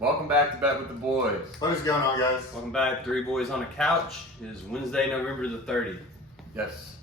Welcome back to Bet with the Boys. What is going on, guys? Welcome back, Three Boys on the Couch. It is Wednesday, November the 30th. Yes.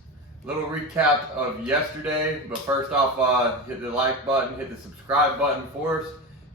Little recap of yesterday, but first off, hit the like button, hit the subscribe button for us.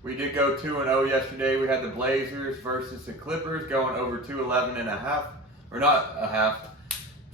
We did go 2-0 yesterday. We had the Blazers versus the Clippers going over 211.5, or not a half,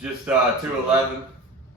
just 211,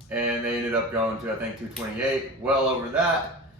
and they ended up going to, I think, 228, well over that.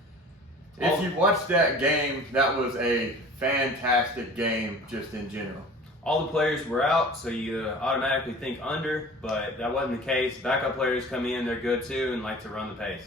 If you watched that game, that was a fantastic game just in general. All the players were out, so you automatically think under, but that wasn't the case. Backup players come in, they're good too, and like to run the pace.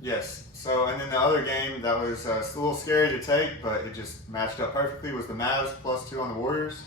Yes. So, and then the other game that was a little scary to take, but it just matched up perfectly, was the Mavs +2 on the Warriors.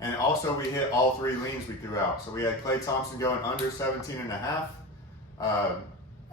And also we hit all three leans we threw out. So we had Klay Thompson going under 17.5,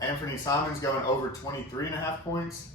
Anthony Simons going over 23.5 points,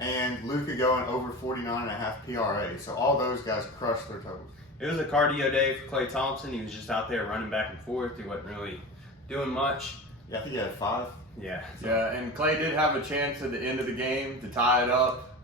and Luka going over 49.5 PRA. So all those guys crushed their totals. It was a cardio day for Klay Thompson. He was just out there running back and forth. He wasn't really doing much. Yeah, I think he had 5. Yeah. Yeah, and Clay did have a chance at the end of the game to tie it up.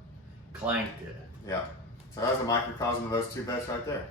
Clanked it. Yeah. So that was a microcosm of those two bets right there.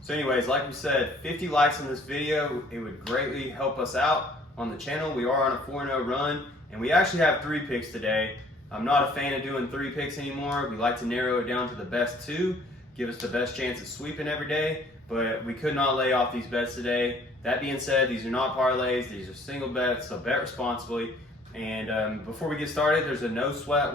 So anyways, like we said, 50 likes on this video, it would greatly help us out on the channel. We are on a 4-0 run, and we actually have 3 picks today. I'm not a fan of doing 3 picks anymore. We like to narrow it down to the best 2, give us the best chance of sweeping every day, but we could not lay off these bets today. That being said, these are not parlays, these are single bets, so bet responsibly. And before we get started, there's a no sweat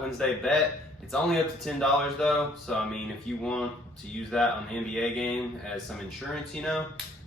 Wednesday bet. It's only up to $10 though, so I mean, if you want to use that on the NBA game as some insurance,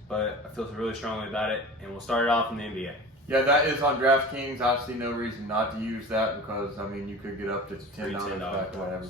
but I feel really strongly about it, and we'll start it off in the NBA. Yeah, that is on DraftKings. Obviously, no reason not to use that because, I mean, you could get up to $10 back or whatever.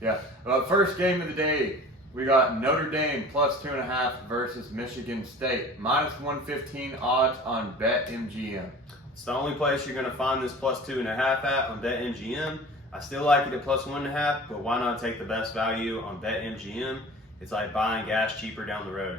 Yeah. First game of the day, we got Notre Dame +2.5 versus Michigan State. -115 odds on BetMGM. It's the only place you're going to find this +2.5 at on BetMGM. I still like it at +1.5, but why not take the best value on BetMGM? It's like buying gas cheaper down the road,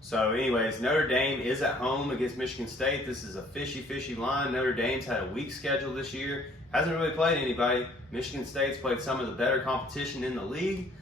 So anyways, Notre Dame is at home against Michigan State. This is a fishy line. Notre Dame's had a weak schedule this year. Hasn't really played anybody. Michigan State's played some of the better competition in the league.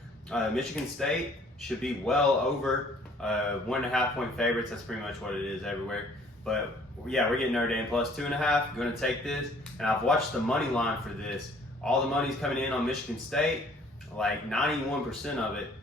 Michigan State should be well over 1.5 point favorites. That's pretty much what it is everywhere. But yeah, we're getting Notre Dame +2.5. Going to take this. And I've watched the money line for this. All the money's coming in on Michigan State, like 91% of it.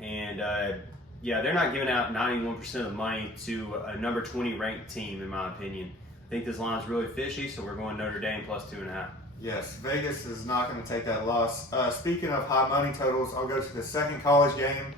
And yeah, they're not giving out 91% of the money to a number 20 ranked team, in my opinion. I think this line's really fishy, so we're going Notre Dame +2.5. Yes, Vegas is not going to take that loss. Speaking of high money totals, I'll go to the second college game.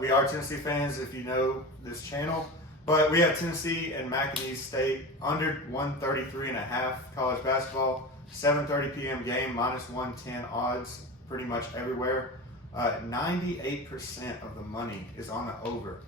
We are Tennessee fans, if you know this channel. But we have Tennessee and McNeese State under 133.5 college basketball. 7:30 p.m. game, -110 odds pretty much everywhere. 98% of the money is on the over.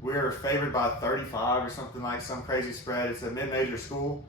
We're favored by 35 or something, like some crazy spread. It's a mid-major school.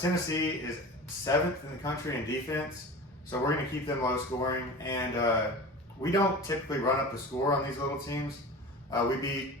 Tennessee is 7th in the country in defense, so we're going to keep them low scoring. And we don't typically run up the score on these little teams. We beat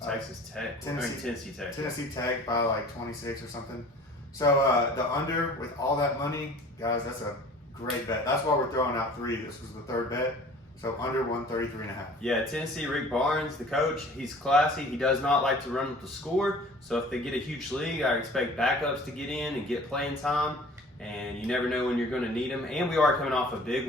Texas Tech. Tennessee Tech by like 26 or something. So the under with all that money, guys, that's a great bet. That's why we're throwing out 3. This was the 3rd bet. So under 133.5. Yeah, Tennessee, Rick Barnes, the coach, he's classy. He does not like to run with the score. So if they get a huge lead, I expect backups to get in and get playing time. And you never know when you're going to need them. And we are coming off a big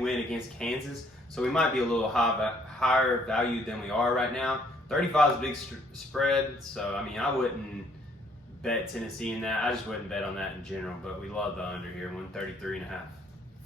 win against Kansas. So we might be a little higher valued than we are right now. 35 is a big spread. So, I mean, I wouldn't bet Tennessee in that. I just wouldn't bet on that in general. But we love the under here, 133.5.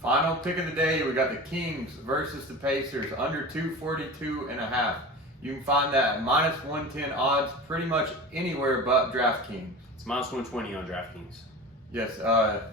Final pick of the day, we got the Kings versus the Pacers, under 242.5. You can find that at -110 odds pretty much anywhere but DraftKings. It's -120 on DraftKings. Yes,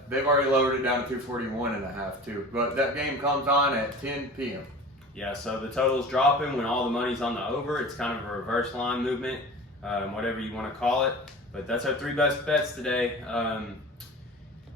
they've already lowered it down to 241.5 too. But that game comes on at 10 p.m. Yeah, so the total's dropping when all the money's on the over. It's kind of a reverse line movement, whatever you want to call it. But that's our 3 best bets today.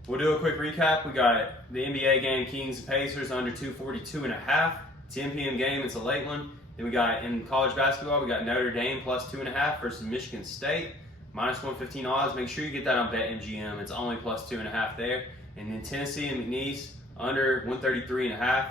We'll do a quick recap. We got the NBA game, Kings and Pacers, under 242.5. 10 p.m. game, it's a late one. Then we got, in college basketball, we got Notre Dame +2.5 versus Michigan State. -115 odds. Make sure you get that on BetMGM. It's only +2.5 there. And then Tennessee and McNeese, under 133.5.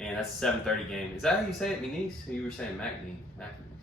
And that's a 7:30 game. Is that how you say it, McNeese? Or you were saying McNeese?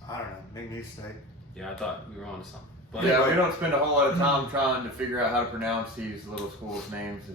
I don't know. McNeese State. Yeah, I thought we were on to something. But Yeah, we don't spend a whole lot of time trying to figure out how to pronounce these little schools' names.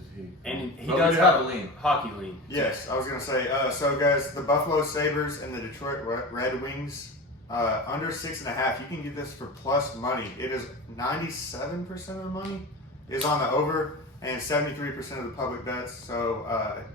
And he But we does do have a lean. hockey lean. Yes, I was gonna say. So guys, the Buffalo Sabres and the Detroit Red Wings under 6.5. You can get this for plus money. It is 97% of the money is on the over, and 73% of the public bets. So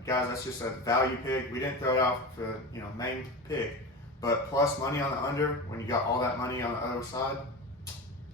guys, that's just a value pick. We didn't throw it out for main pick, but plus money on the under when you got all that money on the other side.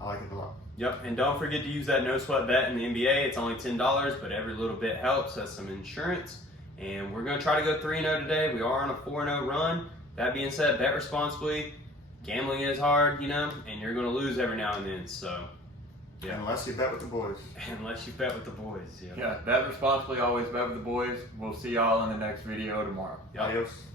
I like it a lot. Yep, and don't forget to use that no sweat bet in the NBA. It's only $10, but every little bit helps. That's some insurance. And we're going to try to go 3-0 today. We are on a 4-0 run. That being said, bet responsibly. Gambling is hard, and you're going to lose every now and then. So, yeah. Unless you bet with the boys. Unless you bet with the boys. Yeah, bet responsibly, always bet with the boys. We'll see y'all in the next video tomorrow. Yep. Adios.